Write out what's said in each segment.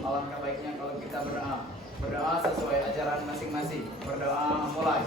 Alangkah baiknya kalau kita berdoa. Berdoa sesuai ajaran masing-masing. Berdoa mulai.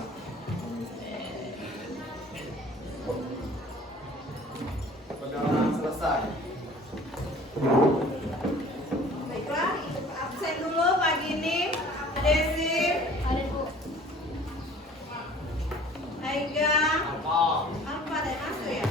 Berdoa selesai. Baiklah, absen dulu pagi ini. Desi, Ada Bu. Aiga, apa ada yang masuk ya?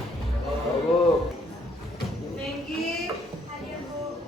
Megi, Hadir Bu.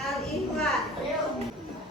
Al-Ihwan.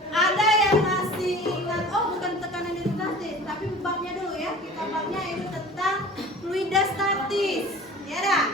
Ada yang masih ingat? Oh, bukan tekanan hidrostatis, tapi babnya dulu ya. Kita babnya itu tentang fluida statis. Ya dah.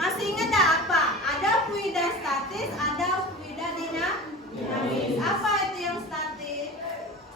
Masih ingat dah apa? Ada fluida statis, ada fluida dinamis. Apa itu yang statis?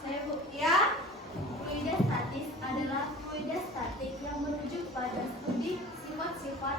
Saya Bu. Ya? Fluida statis adalah fluida statik yang merujuk pada studi sifat-sifat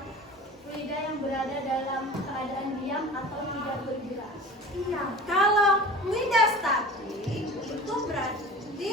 fluida yang berada dalam keadaan diam atau tidak bergerak. Iya. Kalau fluida statik itu berarti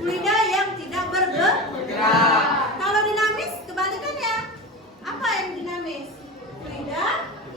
fluida yang tidak bergerak. Kalau dinamis kebalikannya. Apa yang dinamis? Fluida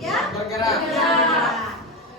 yang Bergerak.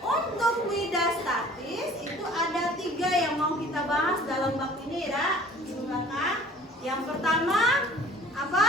Untuk fluida statis itu ada 3 yang mau kita bahas dalam bab ini ya. Silakan. Yang pertama apa?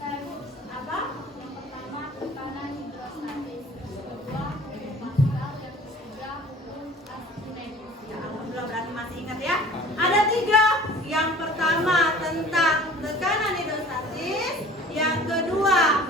Saya Bu. Apa? Yang pertama tekanan hidrostatis, yang kedua hukum Pascal, yang ketiga hukum Archimedes. Ya, alhamdulillah berarti masih ingat ya. Ada 3. Yang pertama tentang tekanan hidrostatis, yang kedua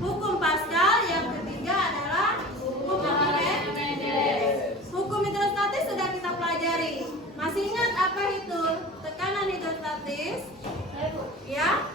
hukum Pascal, yang ketiga adalah hukum Archimedes. Hukum hidrostatis sudah kita pelajari. Masih ingat apa itu tekanan hidrostatis? Saya Bu. Ya?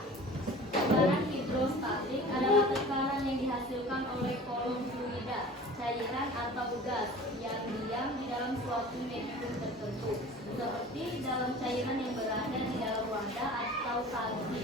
Tekanan hidrostatik adalah tekanan yang dihasilkan oleh kolom fluida, cairan atau gas yang diam di dalam suatu medium tertentu, seperti dalam cairan yang berada di dalam wadah atau tangki.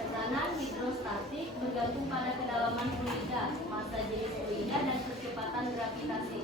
Tekanan hidrostatik bergantung pada kedalaman fluida, massa jenis fluida, dan kecepatan gravitasi.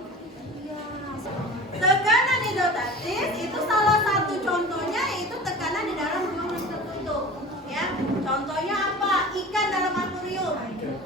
Tekanan hidrostatis itu salah satu contohnya itu tekanan di dalam ruangan tertutup. Ya, contohnya apa? Ikan dalam akuarium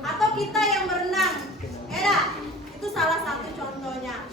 atau kita yang berenang. Ya, itu salah satu contohnya.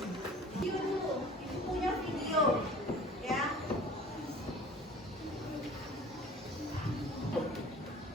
Video dulu, ibu punya video. Ya.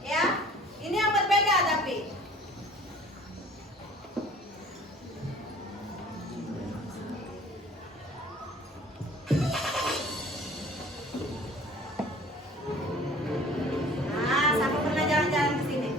Ya, ini yang berbeda tapi. Nah, siapa pernah jalan-jalan ke sini?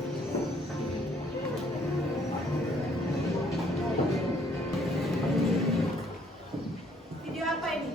Video apa ini?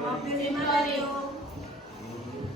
Mobil di mana tuh?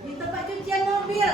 Di tempat cucian mobil.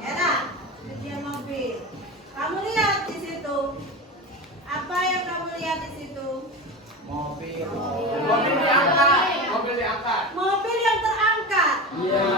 Ya dah, cucian mobil. Kamu lihat di situ. Apa yang kamu lihat di situ? Mobil. Mobil diangkat. Mobil diangkat. Mobil yang terangkat. Iya.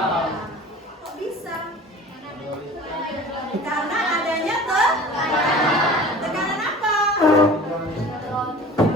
Kok bisa? Karena adanya tekanan apa?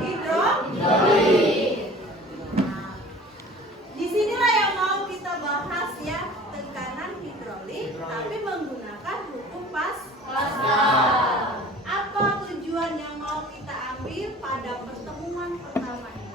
Hidrolik. Nah, disinilah yang mau kita bahas ya, tekanan hidrolik, tapi menggunakan hukum Pascal. Apa tujuan yang mau kita ambil pada pertemuan pertama ini?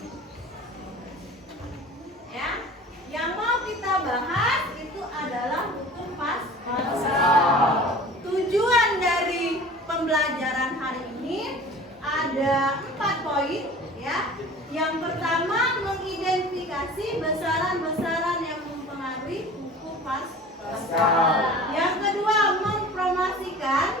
Ya, yang mau kita bahas itu adalah hukum Pascal. Tujuan dari pembelajaran hari ini ada 4 poin ya. Yang pertama mengidentifikasi besaran-besaran yang mempengaruhi hukum Pascal. Yang kedua mempromosikan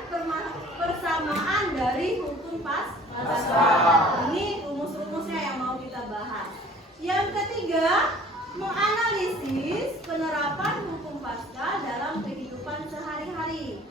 persamaan dari hukum Pascal. Ini rumus-rumusnya yang mau kita bahas. Yang ketiga menganalisis penerapan hukum Pascal dalam kehidupan sehari-hari.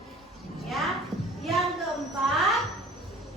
Ya. Yang keempat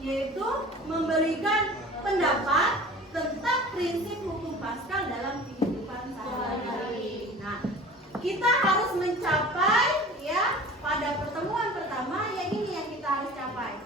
yaitu memberikan pendapat tentang prinsip hukum Pascal dalam kehidupan sehari-hari. Nah, kita harus mencapai ya pada pertemuan pertama ya ini yang kita harus capai.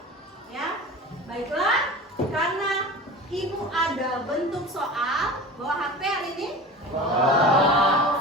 Ya. Baiklah, karena Ibu ada bentuk soal bawa HP hari ini?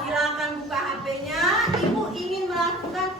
Silakan buka HP-nya. Ibu ingin melakukan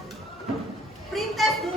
print test dulu.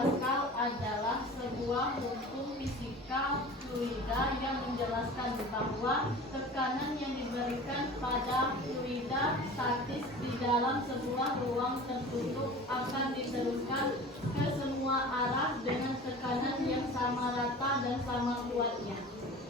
Pascal adalah sebuah hukum fisika fluida yang menjelaskan bahwa tekanan yang diberikan pada fluida statis di dalam sebuah ruang tertutup akan diteruskan ke semua arah dengan tekanan yang sama rata dan sama kuatnya.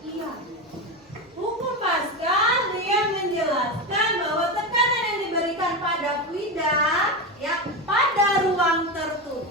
Iya. Hukum Pascal dia menjelaskan bahwa tekanan yang diberikan pada fluida ya pada ruang tertutup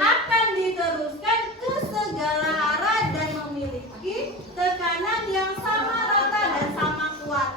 akan diteruskan ke segala arah dan memiliki tekanan yang sama rata dan sama kuat.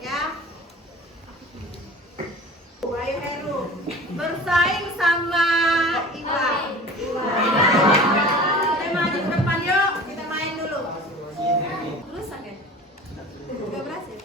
Ya. Ayo Heru bersaing sama Iwan. Kita maju ke depan yuk, kita main dulu. Rusak ya? Gak berhasil.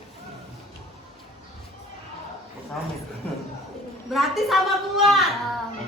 Berarti sama kuat.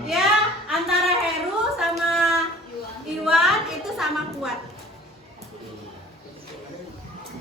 Ya, antara Heru sama Iwan itu sama kuat.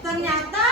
Ternyata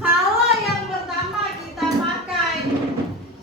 kalau yang pertama kita pakai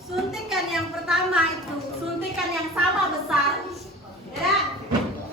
suntikan yang pertama itu suntikan yang sama besar, ya,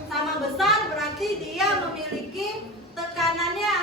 sama besar berarti dia memiliki tekanannya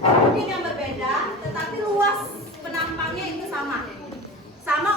mungkin yang berbeda, tetapi luas penampangnya itu sama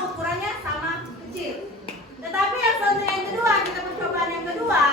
ukurannya sama kecil. Tetapi yang suntikan yang kedua, kita percobaan yang kedua,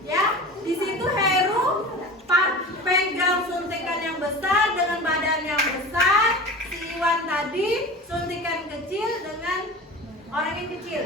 ya, di situ Heru pegang suntikan yang besar dengan badan yang besar, si Iwan tadi suntikan kecil dengan orang yang kecil,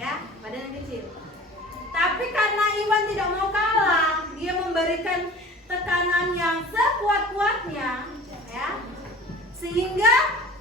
ya, badan yang kecil. Tapi karena Iwan tidak mau kalah, dia memberikan tekanan yang sekuat-kuatnya, ya, sehingga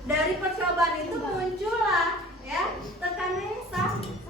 dari percobaan itu muncullah, ya, tekanannya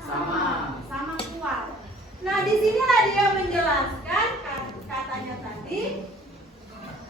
sama kuat. Nah, disinilah dia menjelaskan katanya tadi,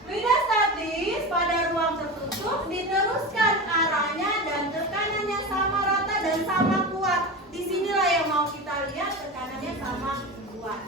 fluida statis pada ruang tertutup diteruskan arahnya dan tekanannya sama rata dan sama kuat. Disinilah yang mau kita lihat, tekanannya sama kuat.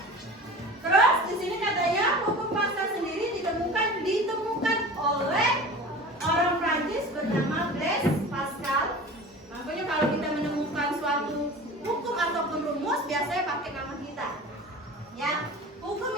Terus di sini katanya hukum Pascal sendiri ditemukan oleh orang Prancis bernama Blaise Pascal. Makanya kalau kita menemukan suatu hukum ataupun rumus biasanya pakai nama kita. Ya, hukum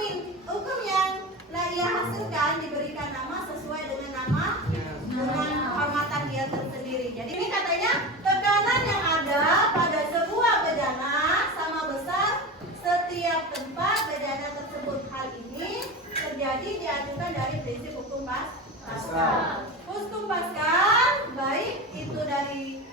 yang ia hasilkan diberikan nama sesuai dengan nama dengan hormatan dia tersendiri. Jadi ini katanya tekanan yang ada pada sebuah bejana sama besar setiap tempat bejana tersebut. Hal ini terjadi diajukan dari prinsip hukum Pascal. Hukum Pascal baik itu dari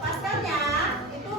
Pascalnya itu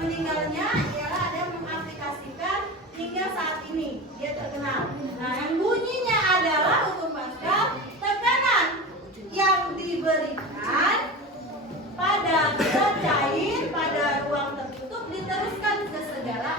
meninggalnya ialah ada mengaplikasikan hingga saat ini dia terkenal. Nah, yang bunyinya adalah hukum Pascal, tekanan yang diberikan pada zat cair pada ruang tertutup diteruskan ke segala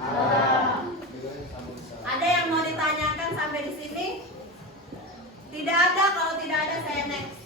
arah. Ada yang mau ditanyakan sampai di sini? Tidak ada. Kalau tidak ada saya next.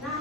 Nah,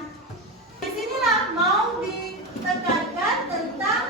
disinilah mau ditekankan tentang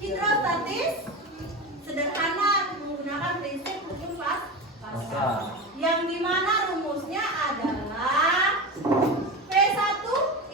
hidrostatis sederhana menggunakan prinsip hukum Pascal, yang dimana rumusnya adalah P1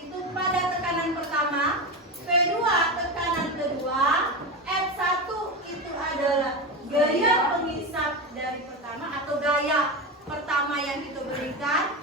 itu pada tekanan pertama, P2 tekanan kedua, F1 itu adalah gaya pengisap dari pertama atau gaya pertama yang kita berikan,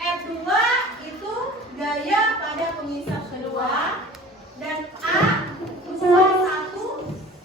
F2 itu gaya pada pengisap kedua, dan A luas 1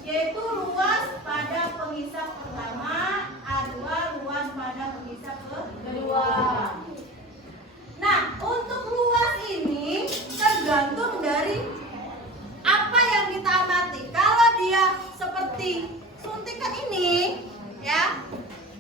yaitu luas pada pengisap pertama, A2 luas pada pengisap kedua. Nah, untuk luas ini tergantung dari apa yang kita amati. Kalau dia seperti suntikan ini, ya,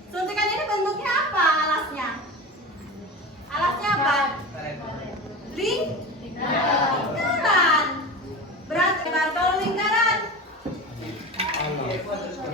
suntikan ini bentuknya apa alasnya? Alasnya apa? Lingkaran. Berat kalau lingkaran?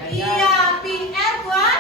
Iya, PR buat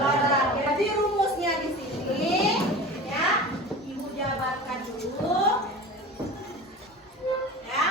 kuadrat. Jadi rumusnya di sini, ya, Ibu jabarkan dulu, ya.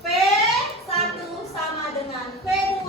P1 sama dengan P2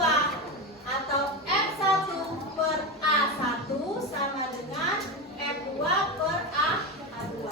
atau F1 per A1 sama dengan F2 per A2.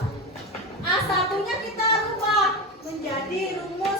A1-nya kita rubah menjadi rumus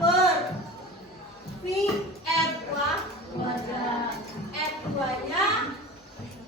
per V R2 kuadrat. R2-nya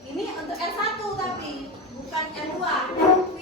ini untuk R1 tapi bukan R2. V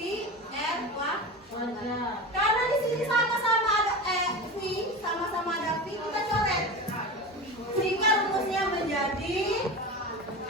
R2 kuadrat. Karena di sini sama-sama ada V, sama-sama ada V, kita coret. Sehingga rumusnya menjadi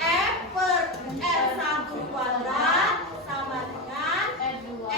F per R1 kuadrat sama dengan R2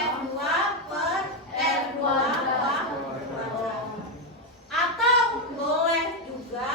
per R2 kuadrat. Atau boleh juga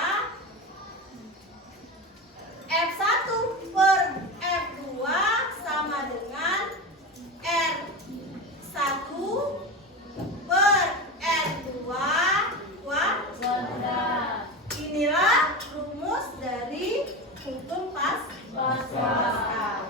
F1 per F2 sama dengan R1 per R2 kuadrat. Inilah rumus dari hukum Pascal.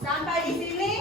Sampai di sini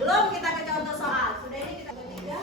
belum kita ke contoh soal. Sudah ini kita ketiga.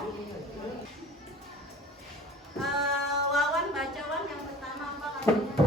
Wawan baca Wan yang pertama apa katanya?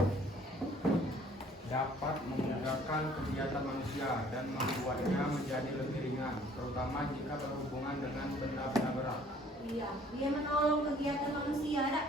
Dapat memudahkan kegiatan manusia dan membuatnya menjadi lebih ringan, terutama jika berhubungan dengan benda-benda berat. Iya, dia menolong kegiatan manusia. Ada.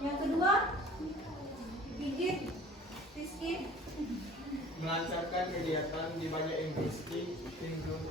Yang kedua, pijit, Rizky. Melancarkan kegiatan di banyak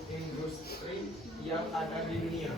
industri yang ada di dunia.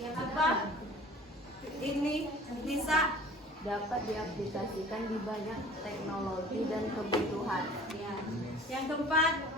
Yang apa? Ini bisa. Dapat diaplikasikan di banyak teknologi dan kebutuhan. Ya. Yang keempat,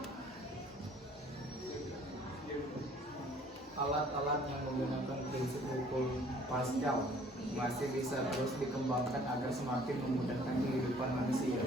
Alat-alat yang menggunakan prinsip hukum Pascal masih bisa terus dikembangkan agar semakin memudahkan kehidupan manusia.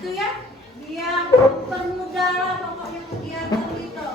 itu ya, dia mempermudah pokoknya kegiatan itu.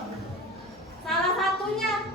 Salah satunya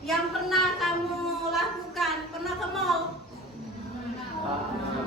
yang pernah kamu lakukan, pernah ke mall?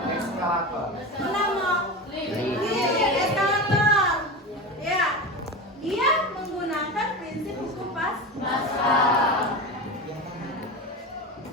Eskalator. Pernah mall? Iya, eskalator. Ya, dia menggunakan prinsip hukum Pascal.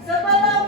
Sebelum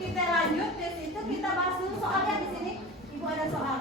kita lanjut ke situ, kita bahas dulu soalnya di sini. Ibu ada soal.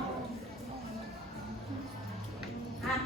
Nah,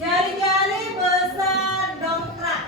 jari-jari besar dongkrak.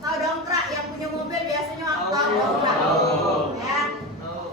Tahu dongkrak yang punya mobil biasanya tahu dongkrak. Ya.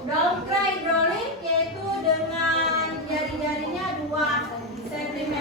Dongkrak hidrolik yaitu dengan jari-jarinya 2 cm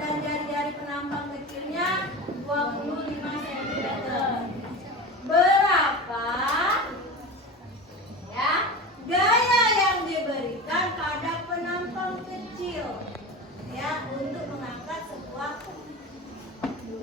dan jari-jari penampang kecilnya 25 cm. Berapa ya gaya yang diberikan pada penampang kecil ya untuk mengangkat sebuah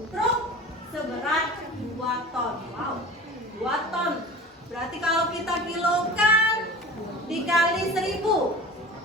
truk seberat 2 ton. Wow, 2 ton. Berarti kalau kita kilokan dikali 1000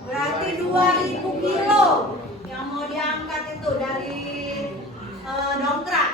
berarti 2000 kilo yang mau diangkat itu dari dongkrak.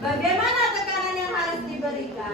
Bagaimana tekanan yang harus diberikan?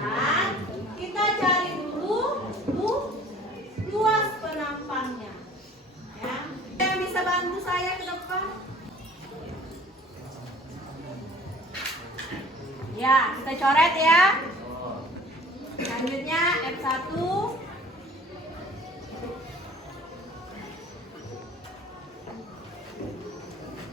Kita cari dulu luas penampangnya. Ya. Yang bisa bantu saya ke depan? Ya, kita coret ya. Selanjutnya F1.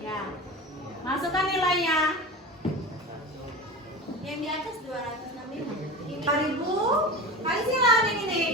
Ya. Masukkan nilainya. Yang di atas 265. Ini 2000 kali silang yang ini.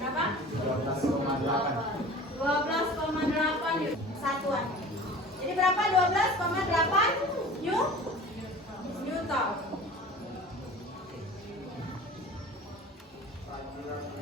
Berapa? 12,8. 12,8 satuan. Jadi berapa? 12,8 Newton.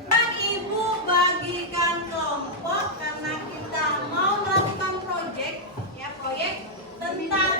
Kan Ibu bagikan kelompok karena kita mau melakukan proyek tentang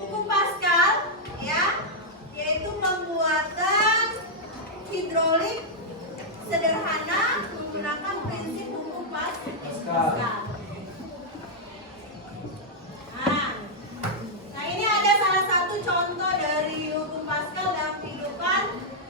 hukum Pascal ya, yaitu pembuatan hidrolik sederhana menggunakan prinsip hukum Pascal. Nah, ini ada salah satu contoh dari hukum Pascal dalam kehidupan: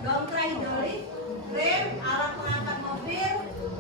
dongkrak hidrolik, rem, alat pengangkat mobil,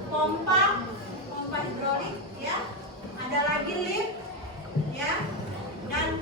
pompa hidrolik, ya. Ada lagi lift, ya, dan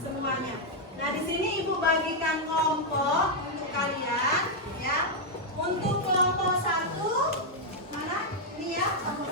semuanya. Nah, di sini Ibu bagikan kelompok untuk kalian, ya. Untuk kelompok 1, mana? Ini ya, kelompok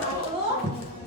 1.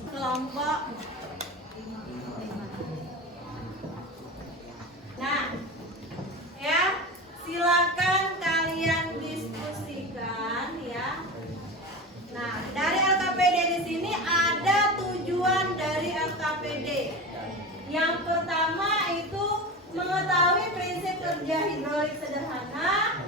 Yang pertama itu mengetahui prinsip kerja hidrolik sederhana.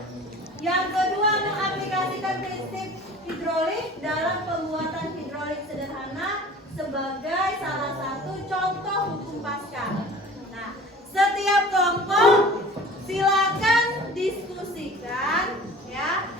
Yang kedua mengaplikasikan prinsip hidrolik dalam pembuatan hidrolik sederhana sebagai salah satu contoh hukum Pascal. Nah, setiap kelompok silakan diskusikan ya.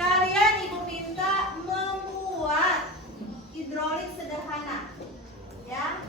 Kalian ibu minta membuat hidrolik sederhana. Ya.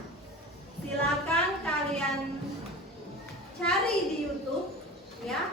Silakan kalian cari di YouTube ya.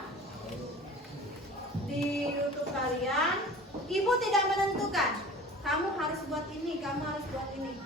Di YouTube kalian, ibu tidak menentukan kamu harus buat ini, kamu harus buat ini.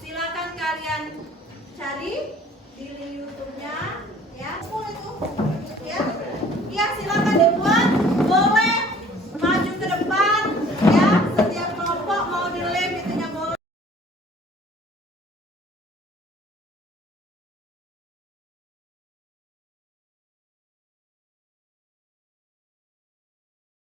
Silakan kalian cari di YouTube-nya ya. Itu ya. Ya, silakan dibuat. Boleh maju ke depan ya. Setiap kelompok mau dilem itunya boleh.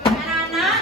Anak-anak,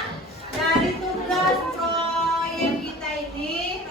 dari tugas proyek kita ini,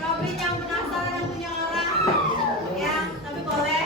Robin yang penasaran yang punya orang, ya, tapi boleh.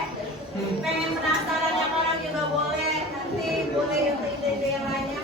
Pengen penasaran yang orang juga boleh. Nanti boleh ide-ide yang lainnya.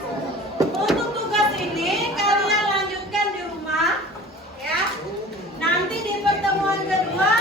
Untuk tugas ini kalian lanjutkan di rumah, ya. Nanti di pertemuan kedua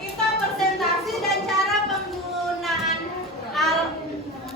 kita presentasi dan cara penggunaan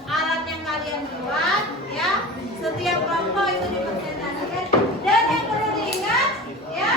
alat yang kalian buat, ya. Setiap kelompok itu dipresentasikan. Dan yang perlu diingat, ya,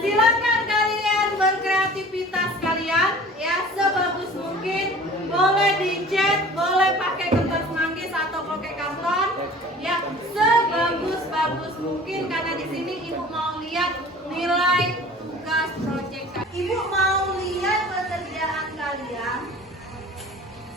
silakan kalian berkreativitas kalian, ya, sebagus mungkin. Boleh dicat, boleh pakai kertas manggis atau pakai karton, ya, sebagus mungkin karena di sini ibu mau lihat nilai tugas proyek. Ibu mau lihat pekerjaan kalian.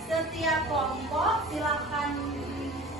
Setiap kelompok silakan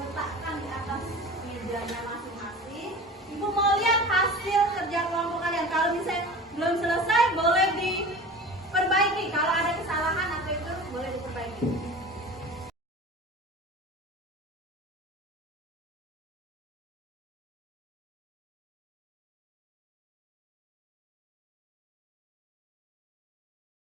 letakkan di atas mejanya masing-masing. Ibu mau lihat hasil kerja kelompok kalian. Kalau misalnya belum selesai, boleh diperbaiki. Kalau ada kesalahan atau itu boleh diperbaiki.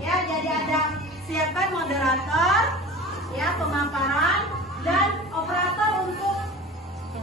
Ya, jadi ada siapkan moderator, ya, pemaparan dan operator untuk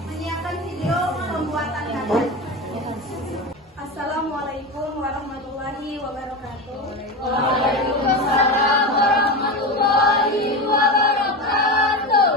menyiapkan video pembuatan kalian. Assalamualaikum warahmatullahi wabarakatuh. Waalaikumsalam warahmatullahi wabarakatuh.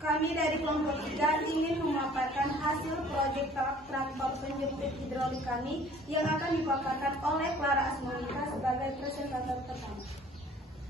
Kami dari kelompok 3 ingin memaparkan hasil proyek traktor penjepit hidrolik kami yang akan dipaparkan oleh Clara Asmolika sebagai presentator pertama.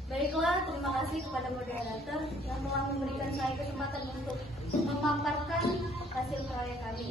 Baiklah, terima kasih kepada moderator yang telah memberikan saya kesempatan untuk memaparkan hasil proyek kami.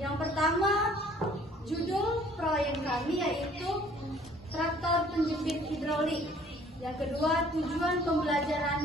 Yang pertama, judul proyek kami yaitu traktor penjepit hidrolik. Yang kedua, tujuan pembelajaran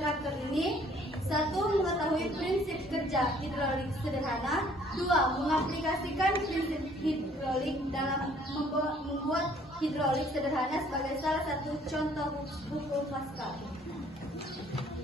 traktor ini: 1. Mengetahui prinsip kerja hidrolik sederhana. 2. Mengaplikasikan prinsip hidrolik dalam membuat hidrolik sederhana sebagai salah satu contoh hukum Pascal.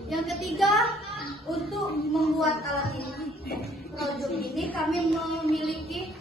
Yang ketiga, untuk membuat alat ini, produk ini kami memiliki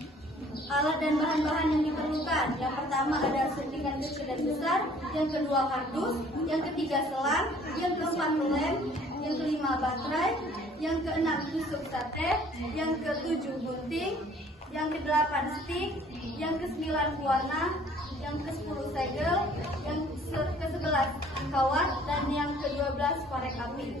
alat dan bahan-bahan yang diperlukan. Yang pertama ada suntikan kecil dan besar, yang kedua kardus, yang ketiga selang, yang keempat lem, yang kelima baterai, yang keenam tusuk sate, yang ketujuh gunting, yang kedelapan stick, yang kesembilan pewarna, yang ke-10 segel, yang ke-11 kawat, dan yang ke-12 korek api.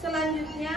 Selanjutnya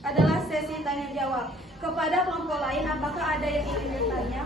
adalah sesi tanya jawab. Kepada kelompok lain, apakah ada yang ingin bertanya?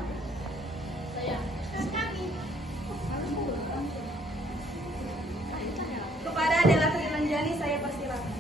Kepada Dela Trilanjani saya persilakan.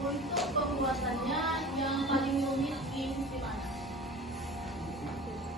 Untuk pembuatannya yang paling rumit di mana?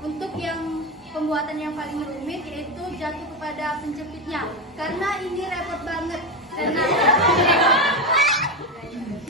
Untuk yang pembuatan yang paling rumit yaitu jatuh kepada penjepitnya, karena ini repot banget. Karena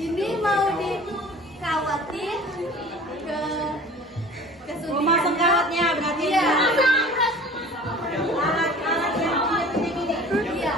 ini mau dikawatin ke Masuk kawatnya berarti. Iya. Alat-alat yang punya gini. Iya.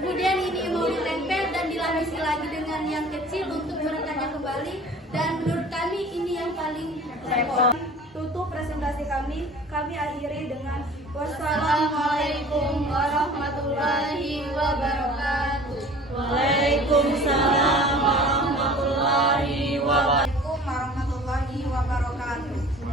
Kemudian ini mau ditempel dan dilapisi lagi dengan yang kecil untuk merekatnya kembali, dan menurut kami ini yang paling repot. Tutup presentasi kami akhiri dengan wassalamualaikum warahmatullahi wabarakatuh. Waalaikumsalam warahmatullahi wabarakatuh. Warahmatullahi wabarakatuh.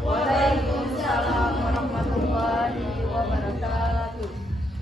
Waalaikumsalam warahmatullahi wabarakatuh.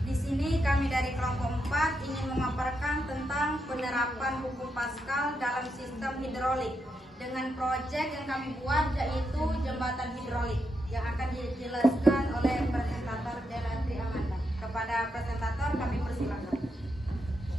Di sini kami dari kelompok 4 ingin memaparkan tentang penerapan hukum Pascal dalam sistem hidrolik dengan proyek yang kami buat, yaitu jembatan hidrolik yang akan dijelaskan oleh presentator Delatri Amanda. Kepada presentator kami persilakan.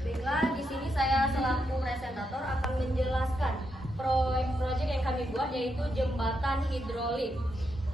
Baiklah, di sini saya selaku presentator akan menjelaskan proyek yang kami buat, yaitu jembatan hidrolik.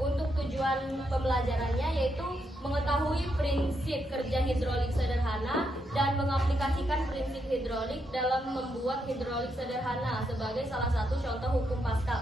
Untuk tujuan pembelajarannya yaitu mengetahui prinsip kerja hidrolik sederhana dan mengaplikasikan prinsip hidrolik dalam membuat hidrolik sederhana sebagai salah satu contoh hukum Pascal.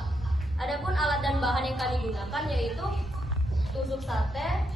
Adapun alat dan bahan yang kami gunakan yaitu tusuk sate,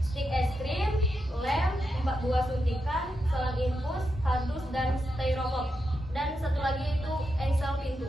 stik es krim, lem, 4 buah suntikan, selang infus, kardus, dan styrofoam. Dan satu lagi itu engsel pintu.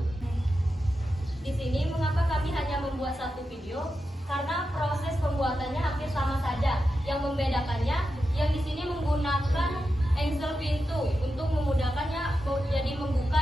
Di sini mengapa kami hanya membuat satu video? Karena proses pembuatannya hampir sama saja. Yang membedakannya, yang di sini menggunakan engsel pintu untuk memudahkannya jadi membuka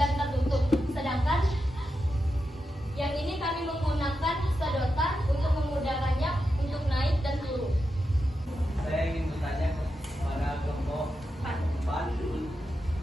dan tertutup. Sedangkan yang ini kami menggunakan sedotan untuk memudahkannya untuk naik dan turun. Saya ingin bertanya kepada kelompok 4,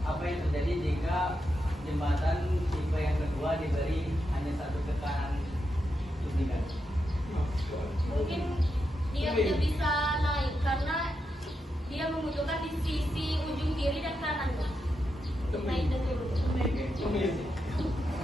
apa yang terjadi jika jembatan tipe yang kedua diberi hanya satu tekanan suntikan? Mungkin dia tidak bisa naik karena dia membutuhkan di sisi ujung kiri dan kanan untuk naik dan turun.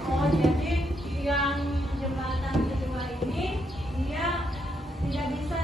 Oh, jadi yang jembatan kedua ini dia tidak bisa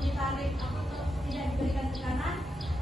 ditarik atau tidak diberikan tekanan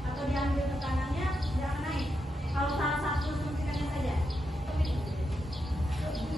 atau diambil tekanannya jangan naik. Kalau salah satu suntikannya saja.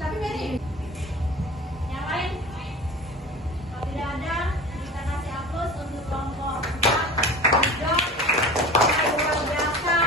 Tapi mirip. Yang lain? Kalau tidak ada, kita kasih aplaus untuk kelompok 4. Luar biasa.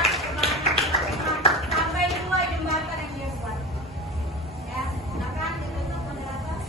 Sampai 2 jembatan yang dia buat. Ya, silakan ditutup moderator.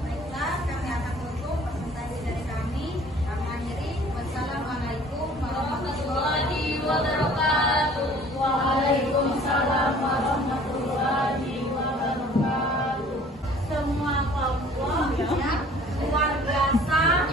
Baiklah, kami akan tutup presentasi dari kami. Kami akhiri. Wassalamualaikum warahmatullahi wabarakatuh. Waalaikumsalam warahmatullahi wabarakatuh. Semua kelompok ya luar biasa.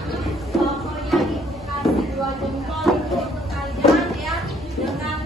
Pokoknya ibu kasih 2 jempol untuk kalian ya, dengan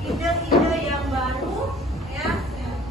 ide-ide yang baru ya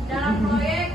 dalam proyek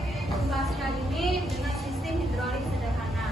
Pascal ini dengan sistem hidrolik sederhana.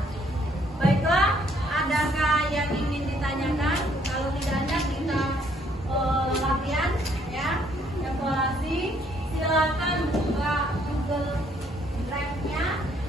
Baiklah, adakah yang ingin ditanyakan? Kalau tidak ada, kita latihan ya, evaluasi. Silakan buka Google Drive-nya,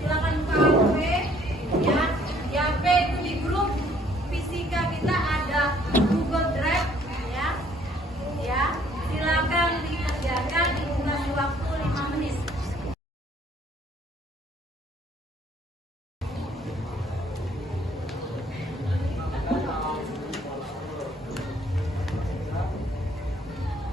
silakan buka HP ya. Di HP itu di grup fisika kita ada Google Drive ya. Ya, silakan dikerjakan, dikasih waktu 5 menit.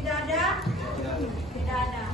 Tidak ada? Tidak ada.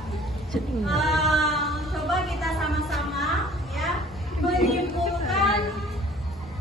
Coba kita sama-sama ya menyimpulkan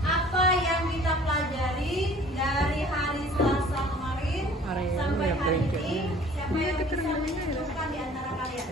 apa yang kita pelajari dari hari Selasa kemarin sampai hari ini. Siapa yang bisa menyimpulkan di antara kalian?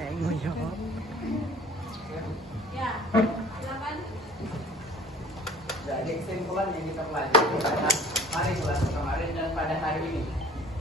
Ya, silakan.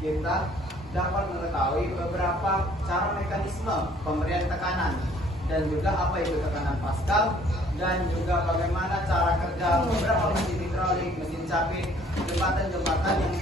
kita dapat mengetahui beberapa cara mekanisme pemberian tekanan dan juga apa itu tekanan Pascal dan juga bagaimana cara kerja beberapa mesin hidrolik, mesin capit, jembatan-jembatan yang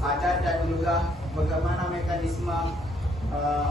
ada dan juga bagaimana mekanisme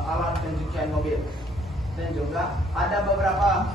alat pencucian mobil. Dan juga ada beberapa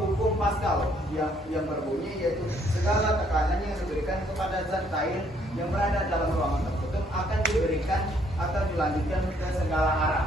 hukum Pascal yang berbunyi yaitu segala tekanan yang diberikan kepada zat cair yang berada dalam ruangan tertutup akan diberikan atau dilanjutkan ke segala arah.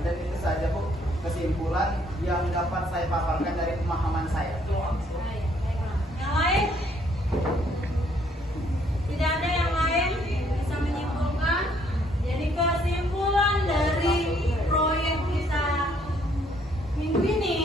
Dan itu saja Bu kesimpulan yang dapat saya paparkan dari pemahaman saya. Yang lain? Tidak ada yang lain bisa menyimpulkan. Jadi kesimpulan dari proyek kita minggu ini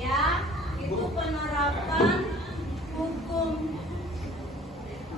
ya itu penerapan hukum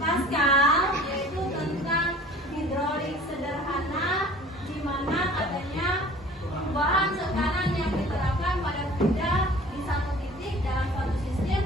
Pascal yaitu tentang hidrolik sederhana di mana adanya perubahan tekanan yang diterapkan pada fluida di satu titik dalam suatu sistem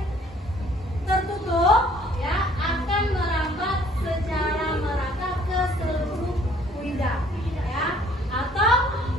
tertutup ya akan merambat secara merata ke seluruh fluida ya atau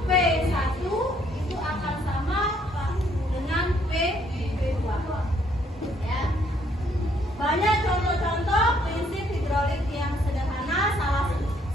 P1 itu akan sama dengan P2 ya. Banyak contoh-contoh prinsip hidrolik yang sederhana,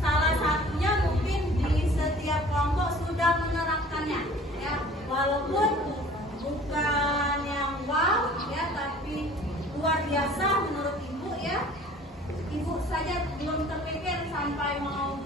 salah satunya mungkin di setiap kelompok sudah menerapkannya ya, walaupun bukan yang wow ya, tapi luar biasa menurut ibu ya. Ibu saja belum terpikir sampai mau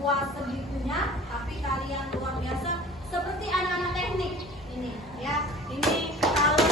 buat segitunya, tapi kalian luar biasa seperti anak-anak teknik ini ya. Ini kalau